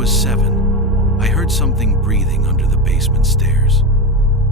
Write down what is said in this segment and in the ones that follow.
was 7, I heard something breathing under the basement stairs.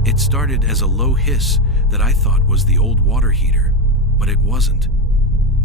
It started as a low hiss that I thought was the old water heater, but it wasn't.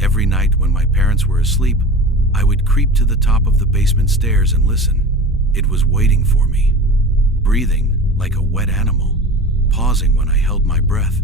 Every night when my parents were asleep, I would creep to the top of the basement stairs and listen. It was waiting for me, breathing like a wet animal, pausing when I held my breath,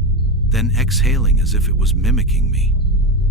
then exhaling as if it was mimicking me.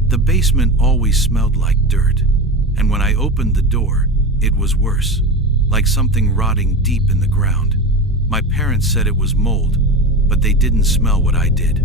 The basement always smelled like dirt, and when I opened the door, it was worse, like something rotting deep in the ground. My parents said it was mold, but they didn't smell what I did.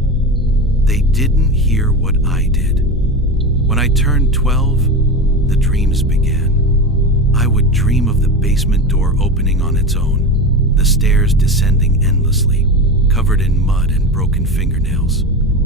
They didn't hear what I did. When I turned 12, the dreams began. I would dream of the basement door opening on its own, the stairs descending endlessly, covered in mud and broken fingernails,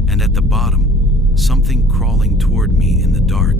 and at the bottom, something crawling toward me in the dark,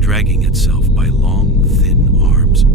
dragging itself by long, thin arms,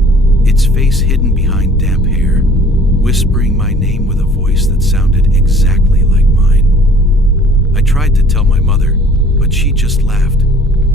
its face hidden behind damp hair, whispering my name with a voice that sounded exactly like mine. I tried to tell my mother, but she just laughed.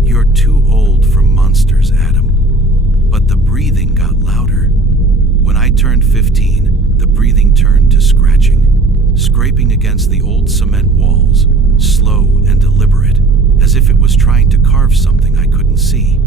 "You're too old for monsters, Adam." But the breathing got louder. When I turned 15, the breathing turned to scratching, scraping against the old cement walls, slow and deliberate, as if it was trying to carve something I couldn't see.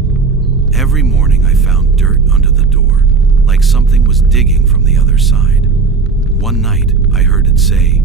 Every morning I found dirt under the door, like something was digging from the other side. One night I heard it say,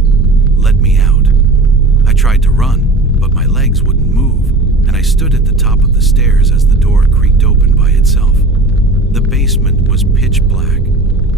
"Let me out." I tried to run, but my legs wouldn't move, and I stood at the top of the stairs as the door creaked open by itself. The basement was pitch black,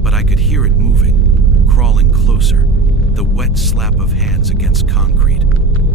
but I could hear it moving, crawling closer, the wet slap of hands against concrete,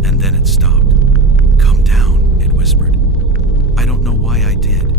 and then it stopped. "Come down," it whispered. I don't know why I did.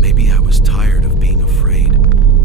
Maybe I was tired of being afraid.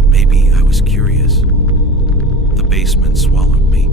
Maybe I was curious. The basement swallowed me,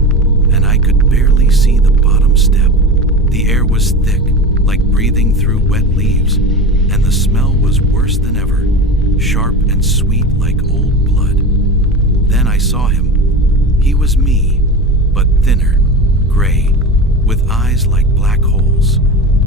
and I could barely see the bottom step. The air was thick, like breathing through wet leaves, and the smell was worse than ever, sharp and sweet like old blood. Then I saw him. He was me, but thinner, gray, with eyes like black holes.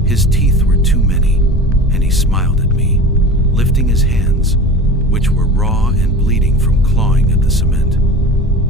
His teeth were too many, and he smiled at me, lifting his hands, which were raw and bleeding from clawing at the cement.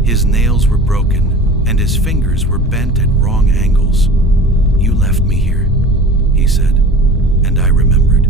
His nails were broken, and his fingers were bent at wrong angles. "You left me here," he said, and I remembered.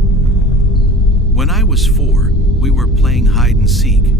When I was 4, we were playing hide and seek.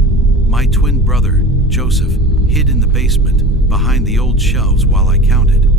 My twin brother, Joseph, hid in the basement, behind the old shelves while I counted.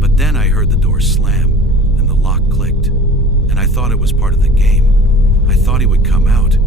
But then I heard the door slam, and the lock clicked, and I thought it was part of the game. I thought he would come out.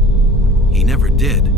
He never did.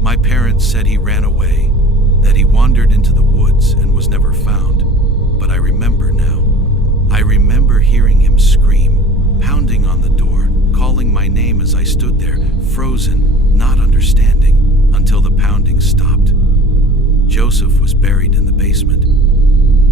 My parents said he ran away, that he wandered into the woods and was never found. But I remember now. I remember hearing him scream, pounding on the door, calling my name as I stood there, frozen, not understanding, until the pounding stopped. Joseph was buried in the basement.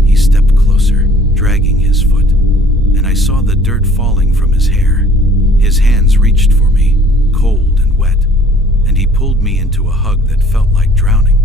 He stepped closer, dragging his foot, and I saw the dirt falling from his hair. His hands reached for me, cold and wet, and he pulled me into a hug that felt like drowning.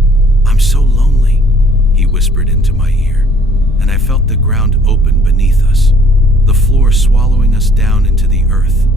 "I'm so lonely," he whispered into my ear, and I felt the ground open beneath us, the floor swallowing us down into the earth,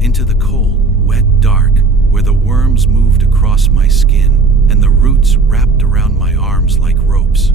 into the cold, wet dark, where the worms moved across my skin and the roots wrapped around my arms like ropes.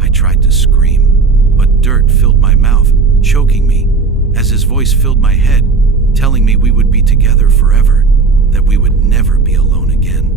I tried to scream, but dirt filled my mouth, choking me, as his voice filled my head, telling me we would be together forever, that we would never be alone again.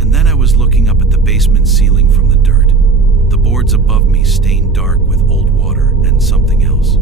And then I was looking up at the basement ceiling from the dirt, the boards above me stained dark with old water and something else.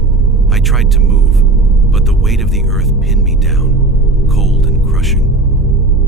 I tried to move, but the weight of the earth pinned me down, cold and crushing.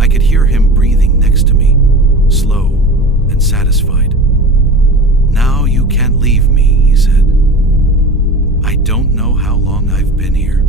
I could hear him breathing next to me, slow and satisfied. "Now you can't leave me," he said. I don't know how long I've been here,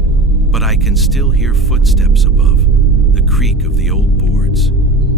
but I can still hear footsteps above, the creak of the old boards,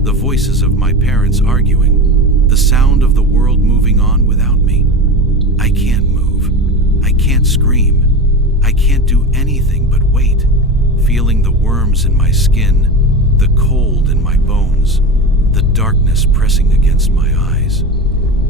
the voices of my parents arguing, the sound of the world moving on without me. I can't move. I can't scream. I can't do anything but wait, feeling the worms in my skin, the cold in my bones, the darkness pressing against my eyes.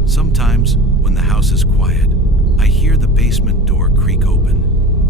Sometimes, when the house is quiet, I hear the basement door creak open.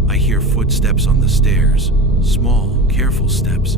I hear footsteps on the stairs, small, careful steps,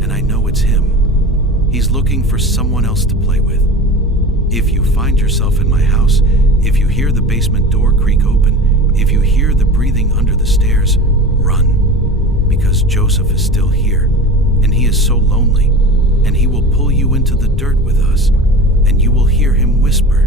and I know it's him. He's looking for someone else to play with. If you find yourself in my house, if you hear the basement door creak open, if you hear the breathing under the stairs, run. Because Joseph is still here, and he is so lonely, and he will pull you into the dirt with us, and you will hear him whisper,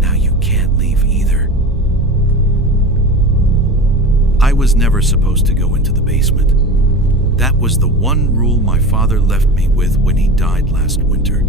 "Now you can't leave either." I was never supposed to go into the basement. That was the one rule my father left me with when he died last winter.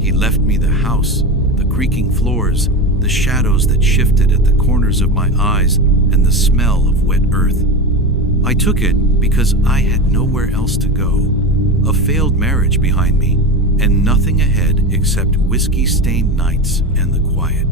He left me the house, the creaking floors, the shadows that shifted at the corners of my eyes, and the smell of wet earth. I took it because I had nowhere else to go, a failed marriage behind me, and nothing ahead except whiskey-stained nights and the quiet.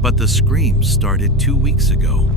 But the screams started 2 weeks ago.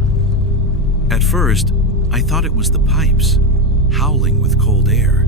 At first, I thought it was the pipes, howling with cold air.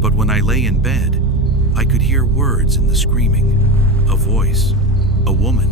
But when I lay in bed, I could hear words in the screaming, a voice, a woman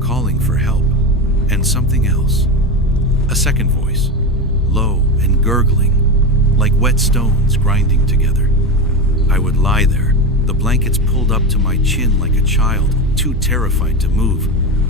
calling for help, and something else. A second voice, low and gurgling, like wet stones grinding together. I would lie there, the blankets pulled up to my chin like a child, too terrified to move.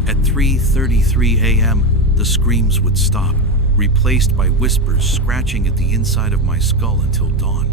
At 3:33 a.m., the screams would stop, replaced by whispers scratching at the inside of my skull until dawn.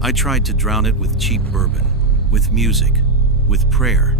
I tried to drown it with cheap bourbon, with music, with prayer.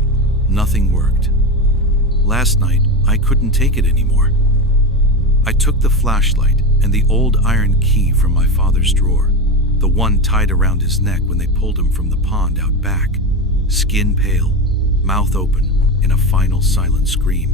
Nothing worked. Last night, I couldn't take it anymore. I took the flashlight and the old iron key from my father's drawer, the one tied around his neck when they pulled him from the pond out back, skin pale, mouth open, in a final silent scream.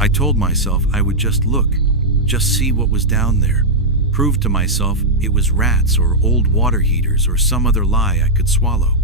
I told myself I would just look, just see what was down there, prove to myself it was rats or old water heaters or some other lie I could swallow.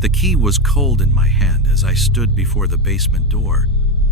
The key was cold in my hand as I stood before the basement door,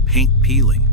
paint peeling,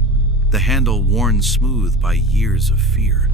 the handle worn smooth by years of fear.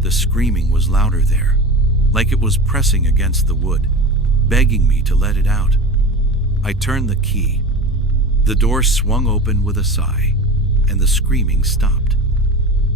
The screaming was louder there, like it was pressing against the wood, begging me to let it out. I turned the key. The door swung open with a sigh, and the screaming stopped.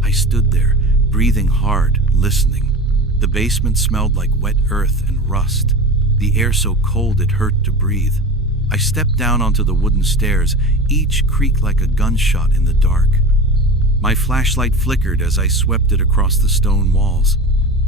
I stood there, breathing hard, listening. The basement smelled like wet earth and rust, the air so cold it hurt to breathe. I stepped down onto the wooden stairs, each creaked like a gunshot in the dark. My flashlight flickered as I swept it across the stone walls,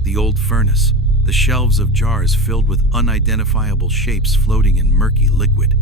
the old furnace, the shelves of jars filled with unidentifiable shapes floating in murky liquid.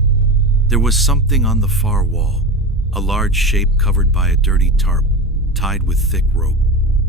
There was something on the far wall, a large shape covered by a dirty tarp, tied with thick rope.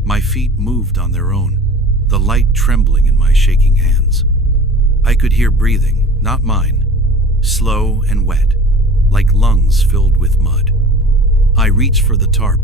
My feet moved on their own, the light trembling in my shaking hands. I could hear breathing, not mine, slow and wet, like lungs filled with mud. I reached for the tarp.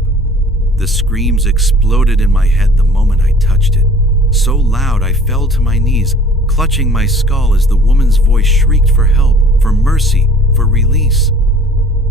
The screams exploded in my head the moment I touched it, so loud I fell to my knees, clutching my skull as the woman's voice shrieked for help, for mercy, for release.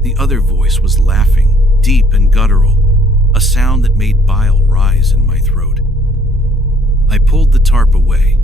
The other voice was laughing, deep and guttural, a sound that made bile rise in my throat. I pulled the tarp away.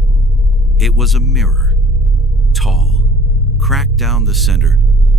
It was a mirror, tall, cracked down the center,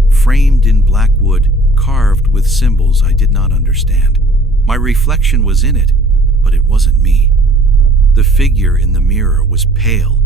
framed in black wood, carved with symbols I did not understand. My reflection was in it, but it wasn't me. The figure in the mirror was pale,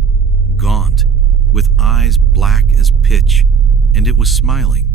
gaunt, with eyes black as pitch, and it was smiling.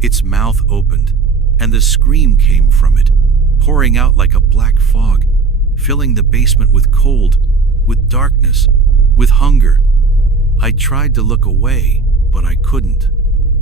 Its mouth opened, and the scream came from it, pouring out like a black fog, filling the basement with cold, with darkness, with hunger. I tried to look away, but I couldn't.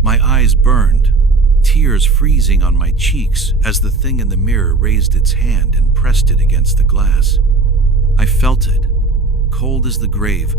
My eyes burned, tears freezing on my cheeks as the thing in the mirror raised its hand and pressed it against the glass. I felt it, cold as the grave,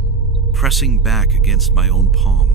pressing back against my own palm.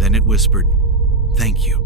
Then it whispered, "Thank you."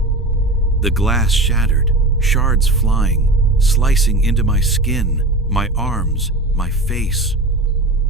The glass shattered, shards flying, slicing into my skin, my arms, my face.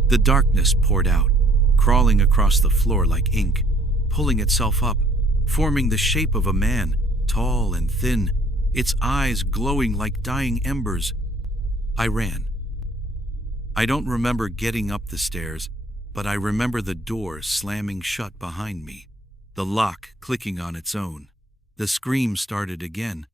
The darkness poured out, crawling across the floor like ink, pulling itself up, forming the shape of a man, tall and thin, its eyes glowing like dying embers. I ran. I don't remember getting up the stairs, but I remember the door slamming shut behind me, the lock clicking on its own. The scream started again,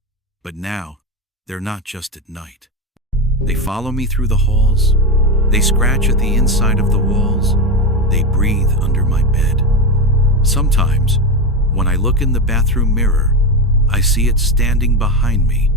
but now they're not just at night. They follow me through the halls. They scratch at the inside of the walls. They breathe under my bed. Sometimes, When I look in the bathroom mirror, I see it standing behind me,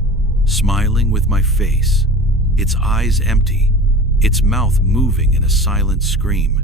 smiling with my face, its eyes empty, its mouth moving in a silent scream.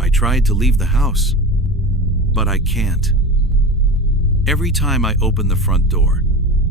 I tried to leave the house, but I can't. Every time I open the front door,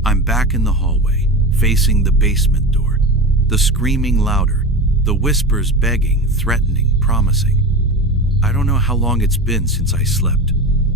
I'm back in the hallway, facing the basement door. The screaming louder, the whispers begging, threatening, promising. I don't know how long it's been since I slept.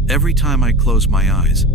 Every time I close my eyes,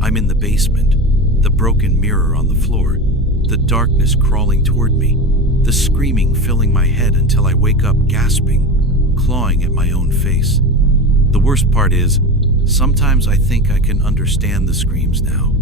I'm in the basement, the broken mirror on the floor, the darkness crawling toward me, the screaming filling my head until I wake up gasping, clawing at my own face. The worst part is, sometimes I think I can understand the screams now.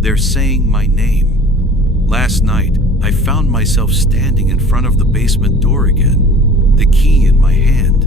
They're saying my name. Last night, I found myself standing in front of the basement door again, the key in my hand,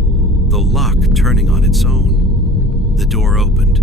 the lock turning on its own. The door opened.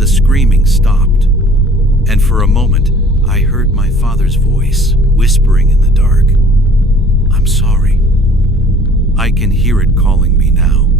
The screaming stopped, and for a moment, I heard my father's voice whispering in the dark, "I'm sorry." I can hear it calling me now.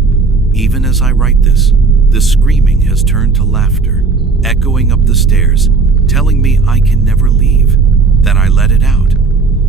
Even as I write this, the screaming has turned to laughter, echoing up the stairs, telling me I can never leave, that I let it out,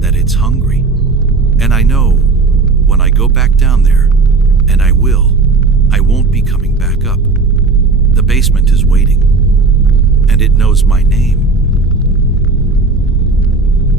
that it's hungry. And I know when I go back down there, and I won't be coming back up. The basement is waiting, and it knows my name.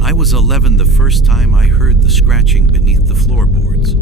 I was 11 the first time I heard the scratching beneath the floorboards.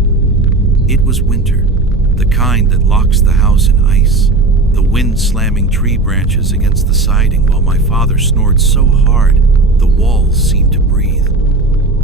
It was winter, the kind that locks the house in ice, the wind slamming tree branches against the siding while my father snored so hard the walls seemed to breathe.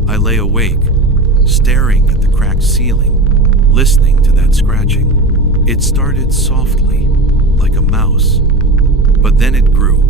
I lay awake, staring at the cracked ceiling, listening to that scratching. It started softly, like a mouse, but then it grew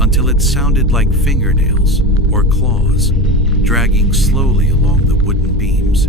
until it sounded like fingernails or claws, dragging slowly along the wooden beams.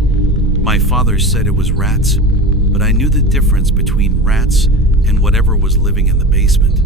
My father said it was rats, but I knew the difference between rats and whatever was living in the basement.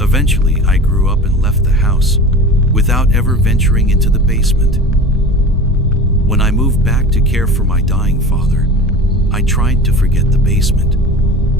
Eventually, I grew up and left the house, without ever venturing into the basement. When I moved back to care for my dying father, I tried to forget the basement.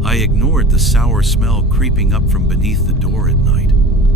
I ignored the sour smell creeping up from beneath the door at night,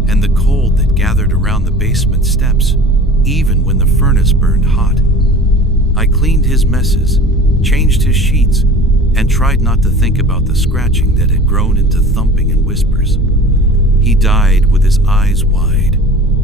and the cold that gathered around the basement steps, even when the furnace burned hot. I cleaned his messes, changed his sheets, and tried not to think about the scratching that had grown into thumping and whispers. He died with his eyes wide,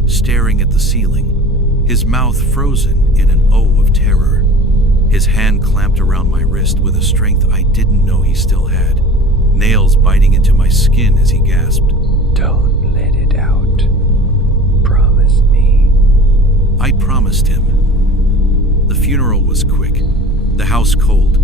staring at the ceiling, his mouth frozen in an O of terror. His hand clamped around my wrist with a strength I didn't know he still had, nails biting into my skin as he gasped, "Don't let it out. Promise me." I promised him. The funeral was quick, the house cold,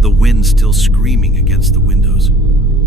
the wind still screaming against the windows.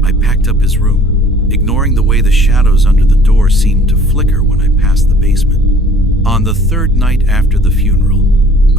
I packed up his room, ignoring the way the shadows under the door seemed to flicker when I passed the basement. On the third night after the funeral,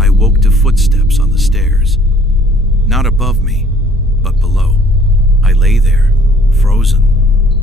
I woke to footsteps on the stairs. Not above me, but below. I lay there, frozen,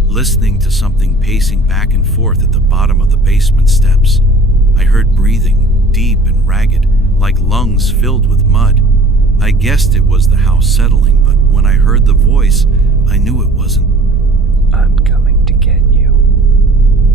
listening to something pacing back and forth at the bottom of the basement steps. I heard breathing, deep and ragged, like lungs filled with mud. I guessed it was the house settling, but when I heard the voice, I knew it wasn't. "I'm coming to get you."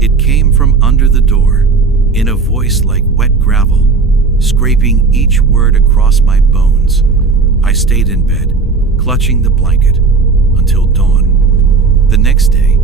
It came from under the door, in a voice like wet gravel, scraping each word across my bones. I stayed in bed, clutching the blanket, until dawn. The next day,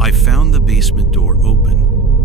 I found the basement door open,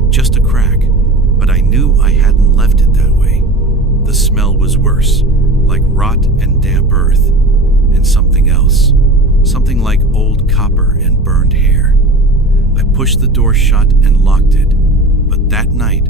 just a crack, but I knew I hadn't left it that way. The smell was worse, like rot and damp earth, and something else, something like old copper and burned hair. I pushed the door shut and locked it, but that night,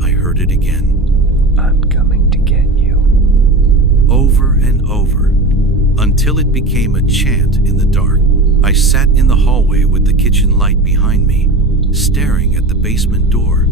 I heard it again. "I'm coming to get you." Over and over, until it became a chant in the dark. I sat in the hallway with the kitchen light behind me, staring at the basement door,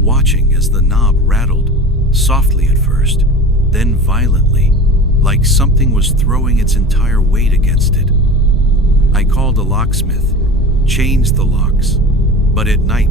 watching as the knob rattled, softly at first, then violently, like something was throwing its entire weight against it. I called a locksmith, changed the locks, but at night,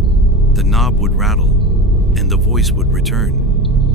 the knob would rattle, and the voice would return.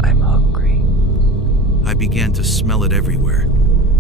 "I'm hungry." I began to smell it everywhere,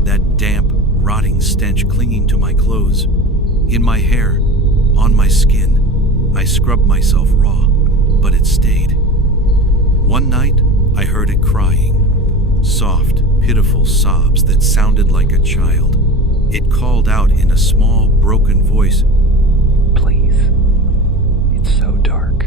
that damp, rotting stench clinging to my clothes, in my hair, on my skin. I screamed. scrubbed myself raw, but it stayed. One night, I heard it crying. Soft, pitiful sobs that sounded like a child. It called out in a small, broken voice, Please. It's so dark.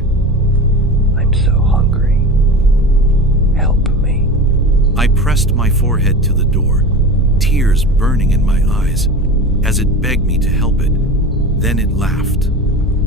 I'm so hungry. Help me. I pressed my forehead to the door, tears burning in my eyes, as it begged me to help it. Then it laughed,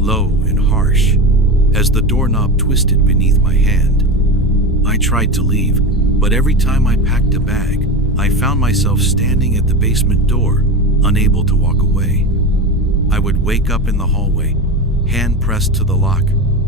low and harsh, as the doorknob twisted beneath my hand. I tried to leave, but every time I packed a bag, I found myself standing at the basement door, unable to walk away. I would wake up in the hallway, hand pressed to the lock,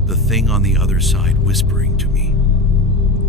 the thing on the other side whispering to me.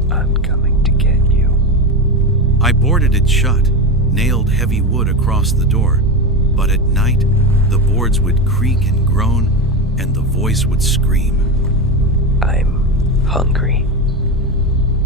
I'm coming to get you. I boarded it shut, nailed heavy wood across the door, but at night, the boards would creak and groan, and the voice would scream. I'm hungry.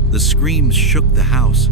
The screams shook the house,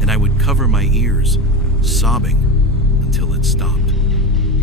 and I would cover my ears, sobbing, until it stopped.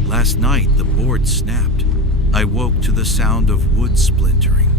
Last night, the board snapped. I woke to the sound of wood splintering,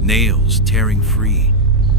nails tearing free,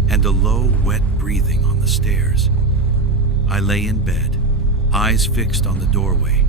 and a low, wet breathing on the stairs. I lay in bed, eyes fixed on the doorway,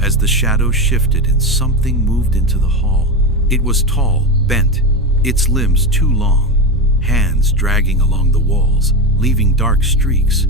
as the shadows shifted and something moved into the hall. It was tall, bent, its limbs too long, hands dragging along the walls, leaving dark streaks.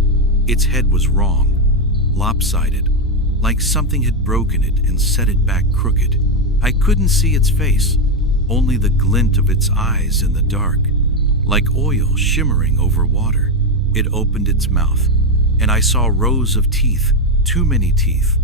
Its head was wrong, lopsided, like something had broken it and set it back crooked. I couldn't see its face, only the glint of its eyes in the dark, like oil shimmering over water. It opened its mouth, and I saw rows of teeth, too many teeth,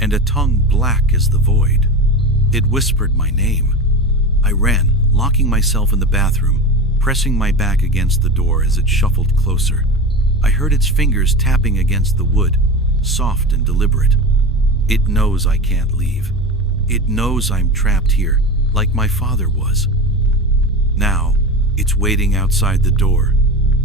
and a tongue black as the void. It whispered my name. I ran, locking myself in the bathroom, pressing my back against the door as it shuffled closer. I heard its fingers tapping against the wood, soft and deliberate. It knows I can't leave. It knows I'm trapped here, like my father was. Now, it's waiting outside the door.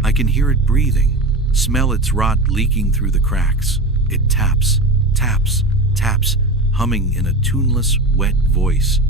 I can hear it breathing, smell its rot leaking through the cracks. It taps, taps, taps, humming in a tuneless, wet voice.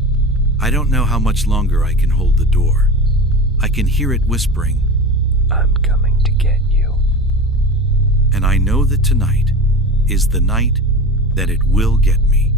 I don't know how much longer I can hold the door. I can hear it whispering, I'm coming to get you. and I know that tonight is the night that it will get me.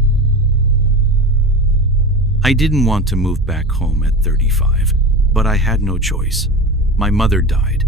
I didn't want to move back home at 35, but I had no choice. My mother died,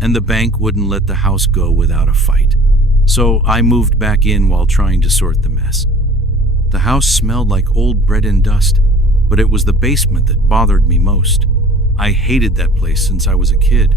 and the bank wouldn't let the house go without a fight. So I moved back in while trying to sort the mess. The house smelled like old bread and dust, but it was the basement that bothered me most. I hated that place since I was a kid.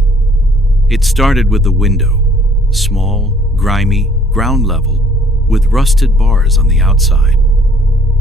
It started with a window, small, grimy, ground level, with rusted bars on the outside.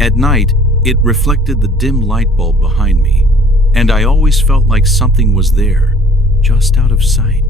At night, it reflected the dim light bulb behind me, and I always felt like something was there, just out of sight.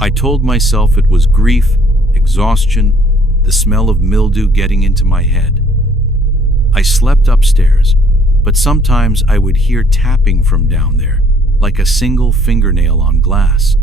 I told myself it was grief, exhaustion, the smell of mildew getting into my head. I slept upstairs, but sometimes I would hear tapping from down there, like a single fingernail on glass.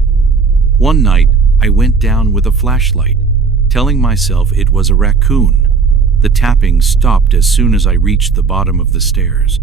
One night, I went down with a flashlight, telling myself it was a raccoon. The tapping stopped as soon as I reached the bottom of the stairs.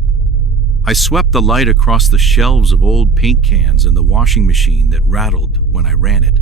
I swept the light across the shelves of old paint cans and the washing machine that rattled when I ran it.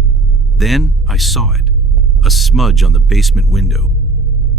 Then I saw it, a smudge on the basement window.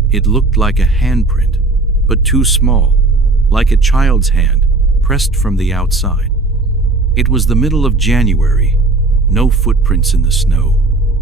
It looked like a handprint, but too small, like a child's hand, pressed from the outside. It was the middle of January, no footprints in the snow.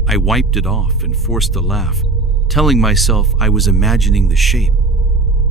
I wiped it off and forced a laugh, telling myself I was imagining the shape.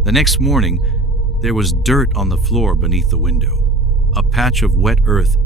The next morning, there was dirt on the floor beneath the window, a patch of wet earth,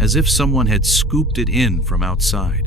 as if someone had scooped it in from outside.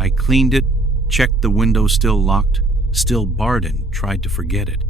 I cleaned it, checked the window still locked, still barred, and tried to forget it.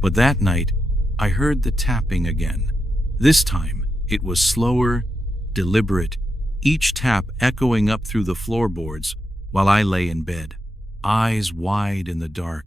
But that night, I heard the tapping again. This time, it was slower, deliberate, each tap echoing up through the floorboards while I lay in bed, eyes wide in the dark.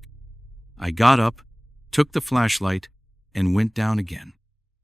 I got up, took the flashlight, and went down again.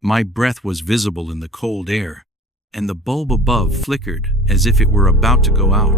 My breath was visible in the cold air, and the bulb above flickered as if it were about to go out.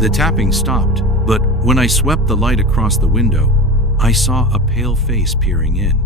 The tapping stopped, but when I swept the light across the window, I saw a pale face peering in.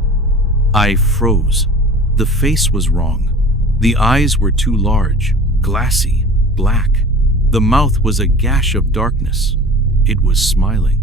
I froze. The face was wrong. The eyes were too large, glassy, black. The mouth was a gash of darkness. It was smiling.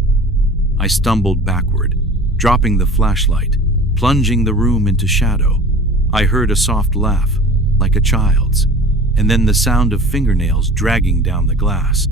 I stumbled backward, dropping the flashlight, plunging the room into shadow. I heard a soft laugh, like a child's, and then the sound of fingernails dragging down the glass.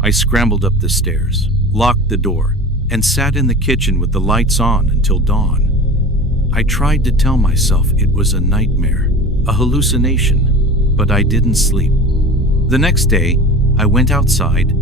I scrambled up the stairs, locked the door, and sat in the kitchen with the lights on until dawn. I tried to tell myself it was a nightmare, a hallucination, but I didn't sleep. The next day, I went outside,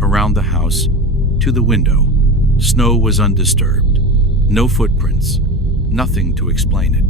around the house, to the window. Snow was undisturbed. No footprints. Nothing to explain it.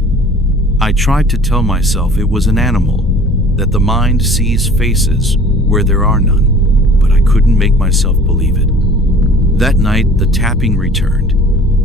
I tried to tell myself it was an animal, that the mind sees faces where there are none, but I couldn't make myself believe it. That night, the tapping returned,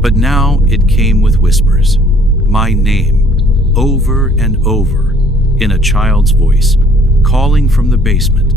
but now it came with whispers. My name, over and over, in a child's voice, calling from the basement.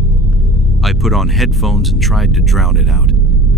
I put on headphones and tried to drown it out,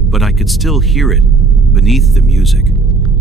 but I could still hear it beneath the music,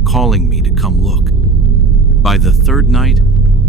calling me to come look. By the third night,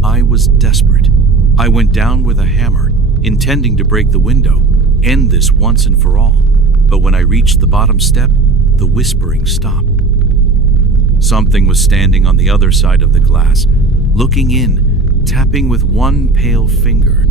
I was desperate. I went down with a hammer, intending to break the window, end this once and for all. But when I reached the bottom step, the whispering stopped. Something was standing on the other side of the glass, looking in, tapping with one pale finger.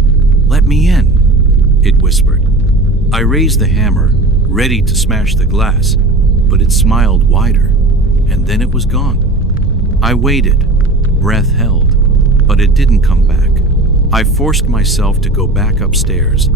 "Let me in," it whispered. I raised the hammer, ready to smash the glass, but it smiled wider, and then it was gone. I waited, breath held, but it didn't come back. I forced myself to go back upstairs,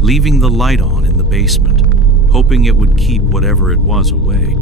leaving the light on in the basement, hoping it would keep whatever it was away.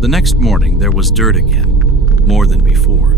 The next morning there was dirt again, more than before,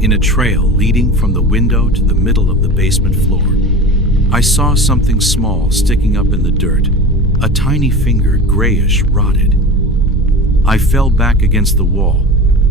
in a trail leading from the window to the middle of the basement floor. I saw something small sticking up in the dirt, a tiny finger, grayish, rotted. I fell back against the wall,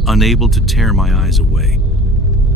unable to tear my eyes away.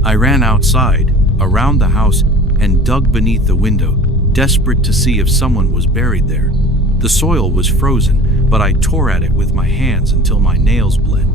I ran outside, around the house, and dug beneath the window, desperate to see if someone was buried there. The soil was frozen, but I tore at it with my hands until my nails bled.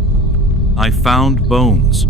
I found bones,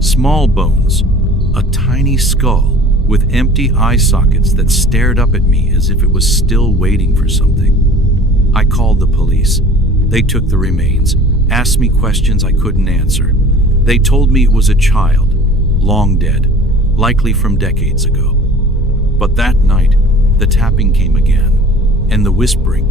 small bones, a tiny skull with empty eye sockets that stared up at me as if it was still waiting for something. I called the police. They took the remains, asked me questions I couldn't answer. They told me it was a child, long dead, likely from decades ago. But that night, the tapping came again, and the whispering.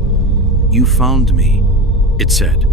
"You found me," it said,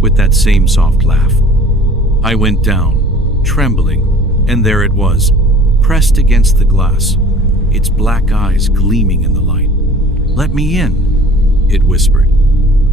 with that same soft laugh. I went down, trembling, and there it was, pressed against the glass, its black eyes gleaming in the light. "Let me in," it whispered,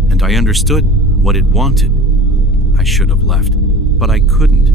and I understood what it wanted. I should have left, but I couldn't.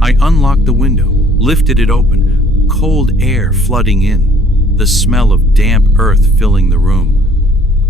I unlocked the window, lifted it open, cold air flooding in, the smell of damp earth filling the room.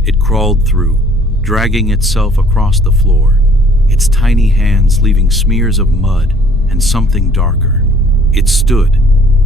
It crawled through, dragging itself across the floor, its tiny hands leaving smears of mud and something darker. It stood,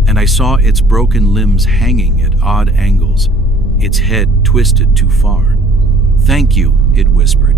and I saw its broken limbs hanging at odd angles, its head twisted too far. "Thank you," it whispered.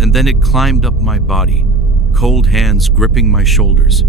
And then it climbed up my body, cold hands gripping my shoulders,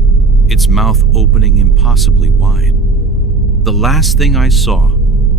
its mouth opening impossibly wide. The last thing I saw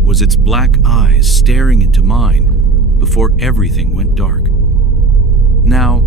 was its black eyes staring into mine before everything went dark. Now,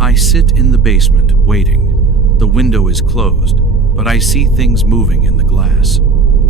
I sit in the basement, waiting. The window is closed, but I see things moving in the glass.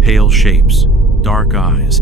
Pale shapes, dark eyes,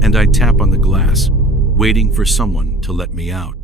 and I tap on the glass, waiting for someone to let me out.